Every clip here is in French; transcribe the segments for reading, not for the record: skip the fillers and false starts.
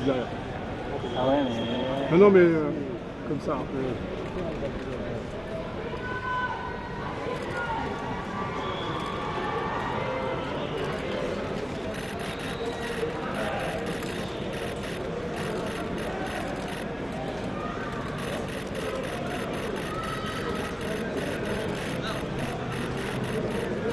juste derrière. Ah ouais, mais... Non, mais comme ça.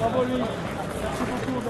Bravo lui. Merci beaucoup.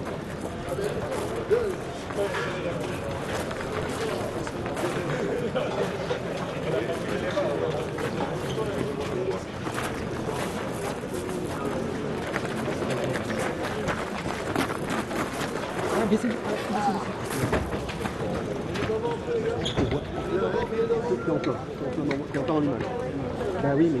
Ben oui, mais...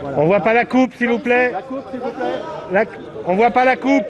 Voilà. On voit pas la coupe, s'il vous plaît. La coupe, s'il vous plaît. On voit pas la coupe.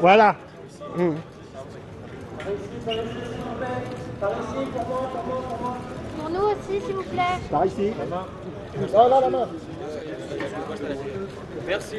Voilà. Pour nous aussi, s'il vous plaît. Par ici. Oh là, la main. Merci.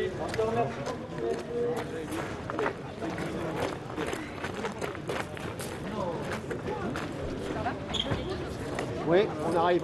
Oui, on arrive.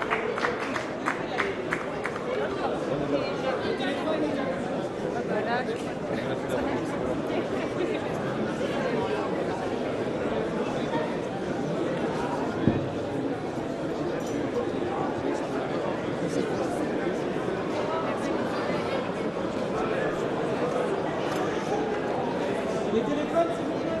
Les téléphones, s'il vous plaît.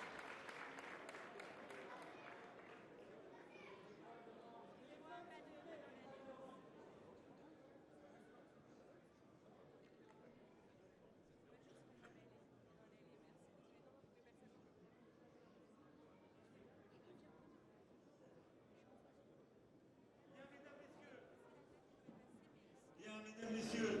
Mesdames, Messieurs,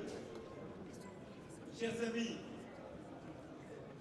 chers amis,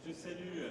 je salue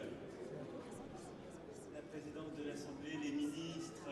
présidente de l'Assemblée, les ministres,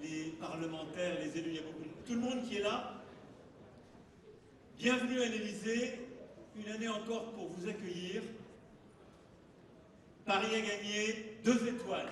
les parlementaires, les élus, il y a tout le monde qui est là. Bienvenue à l'Élysée, une année encore pour vous accueillir. Paris a gagné 2 étoiles.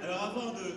Alors avant de,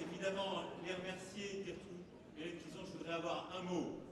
évidemment, les remercier, dire tout qu'ils ont, je voudrais avoir un mot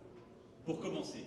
pour commencer.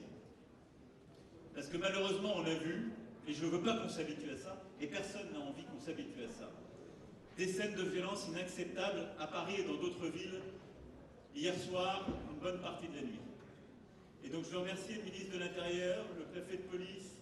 Parce que malheureusement, on a vu, et je ne veux pas qu'on s'habitue à ça, et personne n'a envie qu'on s'habitue à ça, des scènes de violence inacceptables à Paris et dans d'autres villes, hier soir, une bonne partie de la nuit. Et donc je veux remercier le ministre de l'Intérieur, le préfet de police,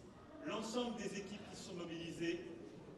l'ensemble des équipes qui se sont mobilisées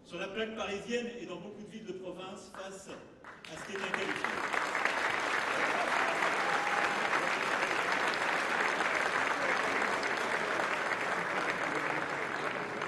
sur la plaque parisienne et dans beaucoup de villes de province face à ce qui est inqualifié.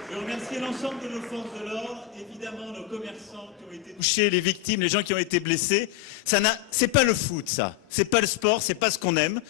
Je veux remercier l'ensemble de nos forces de l'ordre, évidemment nos commerçants qui ont été touchés, les victimes, les gens qui ont été blessés. C'est pas le foot, ça. C'est pas le sport, c'est pas ce qu'on aime.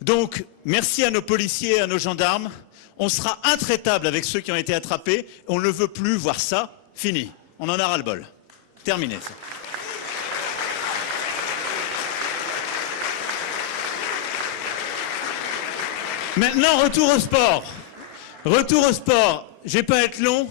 Donc, merci à nos policiers et à nos gendarmes. On sera intraitable avec ceux qui ont été attrapés. On ne veut plus voir ça. Fini. On en a ras-le-bol. Terminé, ça. Maintenant, retour au sport. Retour au sport. Je ne vais pas être long,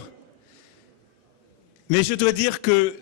mais je dois dire que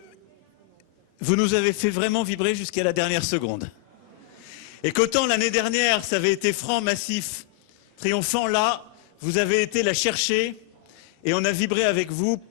vous nous avez fait vraiment vibrer jusqu'à la dernière seconde. Et qu'autant l'année dernière, ça avait été franc, massif, triomphant, là, vous avez été la chercher et on a vibré avec vous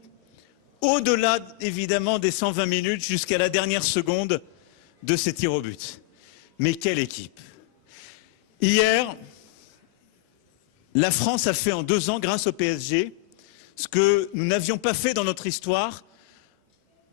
au-delà, évidemment, des 120 minutes jusqu'à la dernière seconde de ces tirs au but. Mais quelle équipe! Hier, la France a fait en 2 ans, grâce au PSG, ce que nous n'avions pas fait dans notre histoire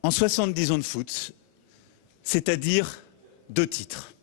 en 70 ans de foot, c'est-à-dire 2 titres.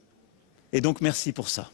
Et donc merci pour ça.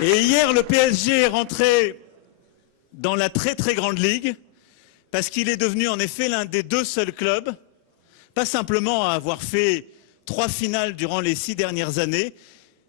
Et hier, le PSG est rentré dans la très très grande ligue, parce qu'il est devenu en effet l'un des 2 seuls clubs, pas simplement à avoir fait 3 finales durant les 6 dernières années,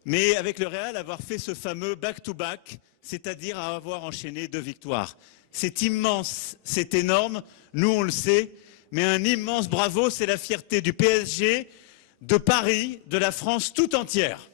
mais avec le Real avoir fait ce fameux back-to-back, c'est-à-dire à avoir enchaîné 2 victoires. C'est immense, c'est énorme, nous on le sait, mais un immense bravo, c'est la fierté du PSG, de Paris, de la France tout entière.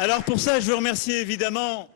Alors pour ça, je veux remercier évidemment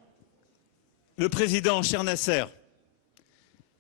le président Cher Nasser,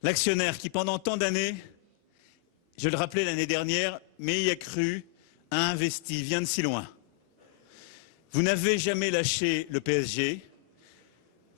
l'actionnaire qui pendant tant d'années, je le rappelais l'année dernière, mais y a cru, a investi, vient de si loin. Vous n'avez jamais lâché le PSG,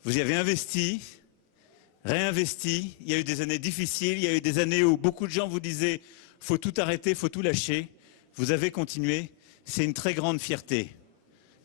vous y avez investi, réinvesti, il y a eu des années difficiles, il y a eu des années où beaucoup de gens vous disaient « faut tout arrêter, faut tout lâcher », vous avez continué, c'est une très grande fierté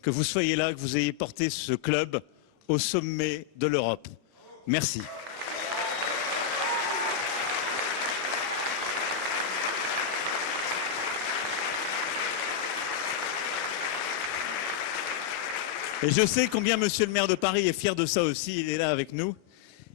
que vous soyez là, que vous ayez porté ce club au sommet de l'Europe. Merci. Et je sais combien monsieur le maire de Paris est fier de ça aussi, il est là avec nous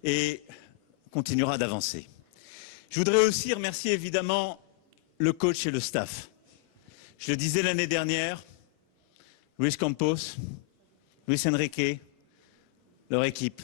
et continuera d'avancer. Je voudrais aussi remercier évidemment le coach et le staff. Je le disais l'année dernière, Luis Campos, Luis Enrique, leur équipe.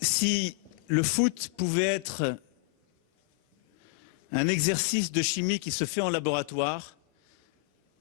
Si le foot pouvait être un exercice de chimie qui se fait en laboratoire,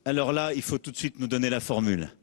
alors là, il faut tout de suite nous donner la formule.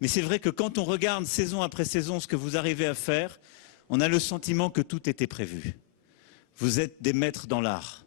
Mais c'est vrai que quand on regarde saison après saison ce que vous arrivez à faire, on a le sentiment que tout était prévu. Vous êtes des maîtres dans l'art.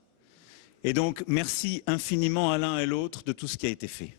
Et donc, merci infiniment à l'un et l'autre de tout ce qui a été fait.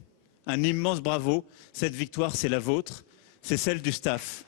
Un immense bravo. Cette victoire, c'est la vôtre. C'est celle du staff.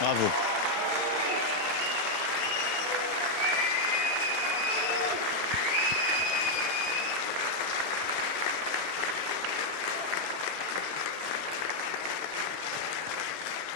Bravo.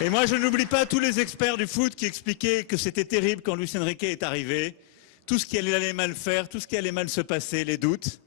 Et moi, je n'oublie pas tous les experts du foot qui expliquaient que c'était terrible quand Luis Enrique est arrivé. Tout ce qui allait mal faire, tout ce qui allait mal se passer, les doutes.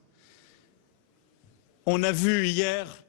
On a vu hier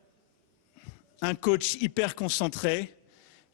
un coach hyper concentré,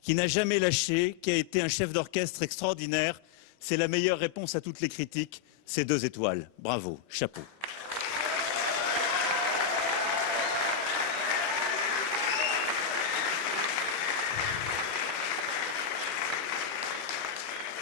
qui n'a jamais lâché, qui a été un chef d'orchestre extraordinaire. C'est la meilleure réponse à toutes les critiques, c'est 2 étoiles. Bravo, chapeau.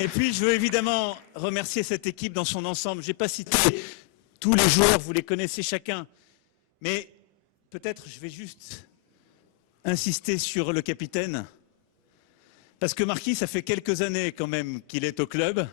Et puis, je veux évidemment remercier cette équipe dans son ensemble. Je n'ai pas cité tous les joueurs, vous les connaissez chacun. Mais peut-être je vais juste insister sur le capitaine. Parce que Marquis, ça fait quelques années quand même qu'il est au club.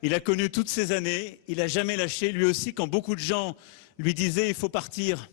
Il a connu toutes ces années. Il n'a jamais lâché. Lui aussi, quand beaucoup de gens lui disaient « il faut partir »,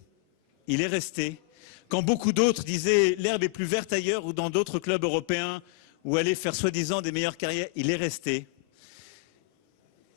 il est resté. Quand beaucoup d'autres disaient « l'herbe est plus verte ailleurs » ou dans d'autres clubs européens, ou aller faire soi-disant des meilleures carrières, il est resté.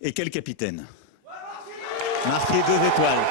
Et quel capitaine! Marqué 2 étoiles.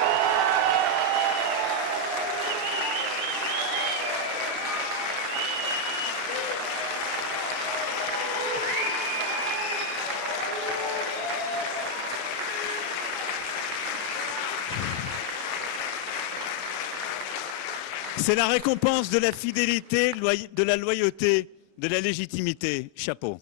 C'est la récompense de la fidélité, de la loyauté, de la légitimité. Chapeau.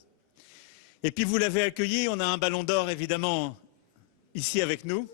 Et puis vous l'avez accueilli, on a un ballon d'or évidemment ici avec nous.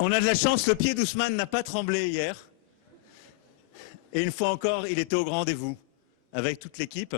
On a de la chance, le pied d'Ousmane n'a pas tremblé hier. Et une fois encore, il était au rendez-vous avec toute l'équipe.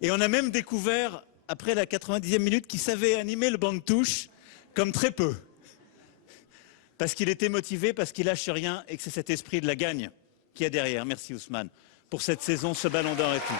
Et on a même découvert, après la 90e minute, qu'il savait animer le banc de touche comme très peu. Parce qu'il était motivé, parce qu'il lâche rien et que c'est cet esprit de la gagne qu'il y a derrière. Merci Ousmane pour cette saison, ce ballon d'or et tout.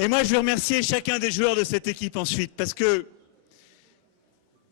Et moi, je veux remercier chacun des joueurs de cette équipe ensuite, parce que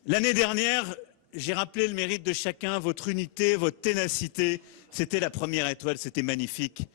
l'année dernière, j'ai rappelé le mérite de chacun, votre unité, votre ténacité. C'était la première étoile, c'était magnifique.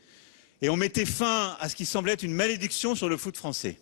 Et on mettait fin à ce qui semblait être une malédiction sur le foot français.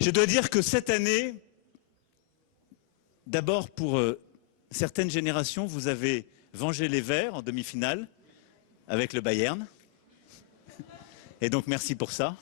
Je dois dire que cette année, d'abord pour certaines générations, vous avez vengé les Verts en demi-finale avec le Bayern. Et donc merci pour ça.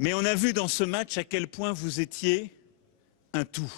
Mais on a vu dans ce match à quel point vous étiez un tout.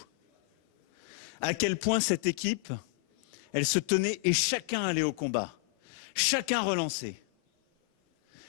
À quel point cette équipe, elle se tenait et chacun allait au combat. Chacun relançait.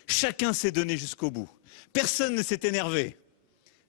Chacun s'est donné jusqu'au bout. Personne ne s'est énervé.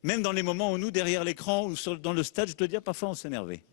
Même dans les moments où nous, derrière l'écran ou dans le stade, je dois dire, parfois on s'énervait.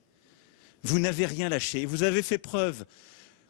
Vous n'avez rien lâché. Vous avez fait preuve,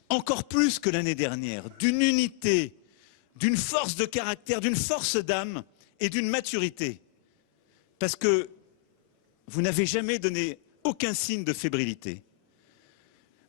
encore plus que l'année dernière, d'une unité, d'une force de caractère, d'une force d'âme et d'une maturité. Parce que vous n'avez jamais donné aucun signe de fébrilité.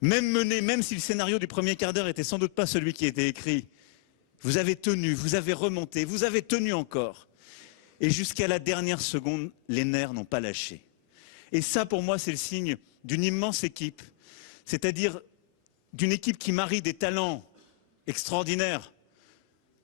Même mené, même si le scénario du premier quart d'heure était sans doute pas celui qui était écrit, vous avez tenu, vous avez remonté, vous avez tenu encore. Et jusqu'à la dernière seconde, les nerfs n'ont pas lâché. Et ça, pour moi, c'est le signe d'une immense équipe. C'est-à-dire d'une équipe qui marie des talents extraordinaires.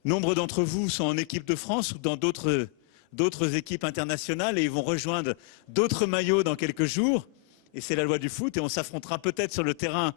Nombre d'entre vous sont en équipe de France ou dans d'autres équipes internationales et ils vont rejoindre d'autres maillots dans quelques jours. Et c'est la loi du foot et on s'affrontera peut-être sur le terrain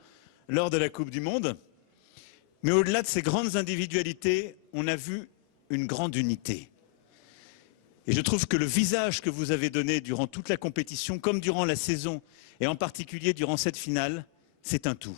lors de la Coupe du Monde. Mais au-delà de ces grandes individualités, on a vu une grande unité. Et je trouve que le visage que vous avez donné durant toute la compétition, comme durant la saison, et en particulier durant cette finale, c'est un tout.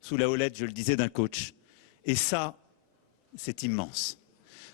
Sous la houlette, je le disais, d'un coach. Et ça, c'est immense.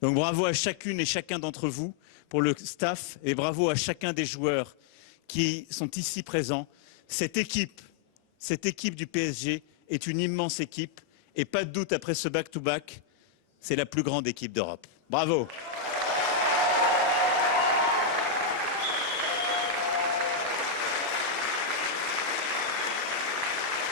Donc bravo à chacune et chacun d'entre vous pour le staff et bravo à chacun des joueurs qui sont ici présents. Cette équipe du PSG est une immense équipe et pas de doute après ce back-to-back, c'est la plus grande équipe d'Europe. Bravo.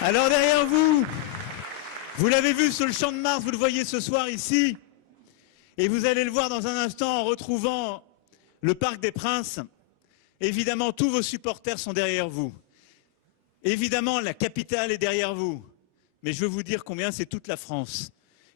Alors derrière vous, vous l'avez vu sur le Champ de Mars, vous le voyez ce soir ici, Et vous allez le voir dans un instant en retrouvant le Parc des Princes. Évidemment, tous vos supporters sont derrière vous. Évidemment, la capitale est derrière vous. Mais je veux vous dire combien c'est toute la France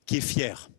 qui est fière.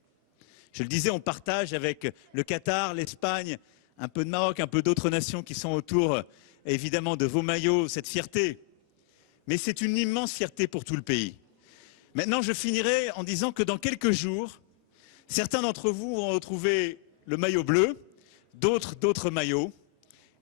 Je le disais, on partage avec le Qatar, l'Espagne, un peu de Maroc, un peu d'autres nations qui sont autour, évidemment, de vos maillots, cette fierté. Mais c'est une immense fierté pour tout le pays. Maintenant, je finirai en disant que dans quelques jours, certains d'entre vous vont retrouver le maillot bleu, d'autres maillots,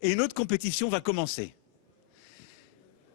et une autre compétition va commencer.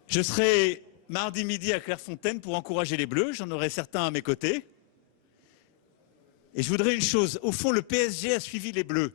Je serai mardi midi à Clairefontaine pour encourager les Bleus, j'en aurai certains à mes côtés. Et je voudrais une chose, au fond, le PSG a suivi les Bleus,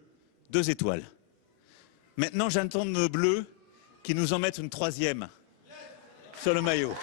2 étoiles. Maintenant, j'attends de nos Bleus qui nous en mettent une 3e sur le maillot.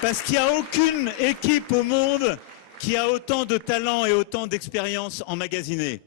Parce qu'il n'y a aucune équipe au monde qui a autant de talent et autant d'expérience emmagasinée.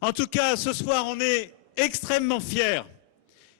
En tout cas, ce soir, on est extrêmement fiers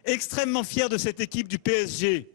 de cette équipe du PSG,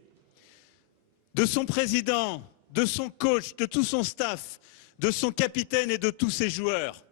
de son président, de son coach, de tout son staff, de son capitaine et de tous ses joueurs.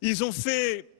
Ils ont fait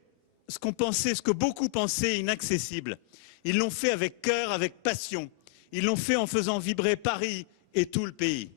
ce que beaucoup pensaient inaccessible. Ils l'ont fait avec cœur, avec passion. Ils l'ont fait en faisant vibrer Paris et tout le pays.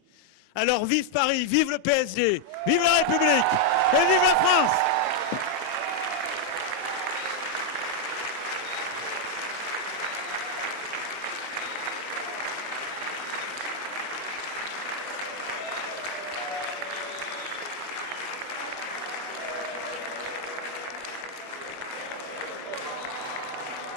Alors vive Paris, vive le PSG, vive la République et vive la France!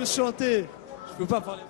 Je chantais, je peux pas parler.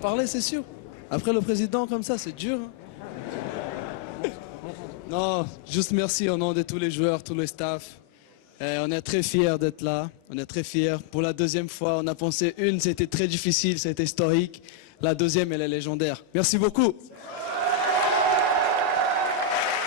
Parler, c'est sûr. Après le président comme ça, c'est dur. Hein. Non, juste merci au nom de tous les joueurs, tous les staffs. On est très fiers d'être là. On est très fiers. Pour la 2e fois, on a pensé c'était très difficile, c'était historique. La 2e, elle est légendaire. Merci beaucoup.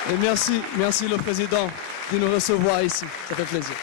Et merci le président de nous recevoir ici. Ça fait plaisir.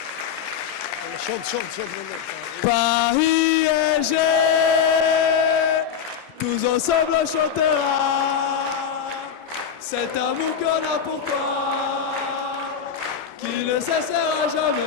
Chante. Paris SG, tous ensemble on chantera cet amour qu'on a pour toi, qui ne cessera jamais.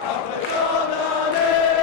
Après tant d'années,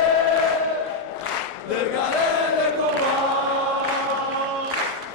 de galères, de combats,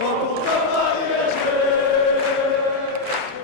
on pour toi Paris SG,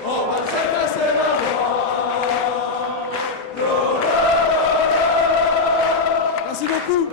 on va se casser la voix. Merci beaucoup.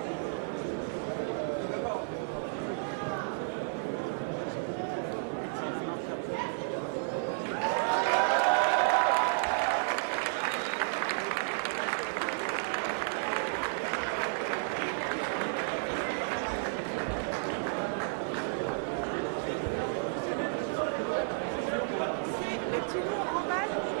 Continue, on remballe.